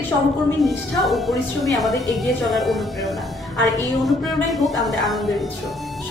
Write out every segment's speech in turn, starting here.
প্রত্যেক সহকর্মীর নিষ্ঠা ও পরিশ্রমী আমাদের এগিয়ে চলার অনুপ্রেরণা, আর এই অনুপ্রেরণাই হোক আমাদের আনন্দের উৎস।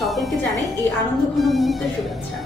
সকলকে জানাই এই আনন্দঘন মুহূর্তের শুভেচ্ছা।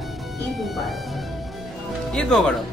ঈদ মুবারক। ঈদ মুবারক।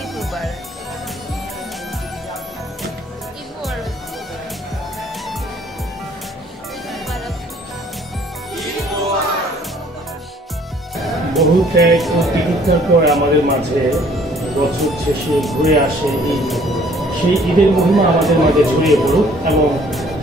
ঈদ মুবারক। ঈদ মুবারক। বহু ত্যাগ ও তিতিক্ষার পর আমাদের মাঝে বছর শেষে ঘুরে আসে ঈদ। সেই ঈদের মহিমা আমাদের মাঝে ছড়িয়ে পড়ুক এবং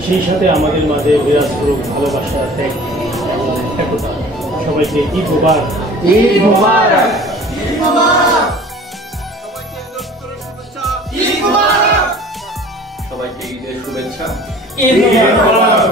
সেই সাথে আমাদের মাঝে বিরাজ করুক ভালোবাসা, ত্যাগ এবং একতা। সবাইকে ঈদ মুবারক। ঈদ মুবারক। ঈদ মুবারক। সবাইকে ঈদের শুভেচ্ছা। ঈদ মুবারক।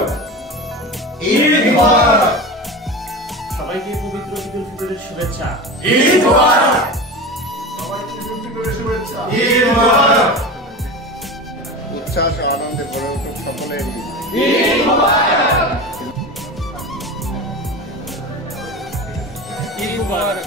ঈদ মুবারক। সবাইকে পবিত্র ঈদুল ফিতরের শুভেচ্ছা। ঈদ মুবারক। সবাইকে ঈদুল ফিতরের শুভেচ্ছা। ঈদ মুবারক। উচ্ছ্বাস ও আনন্দে ভরে উঠুক সকলের ঈদ মুবারক। ঈদ মুবারক।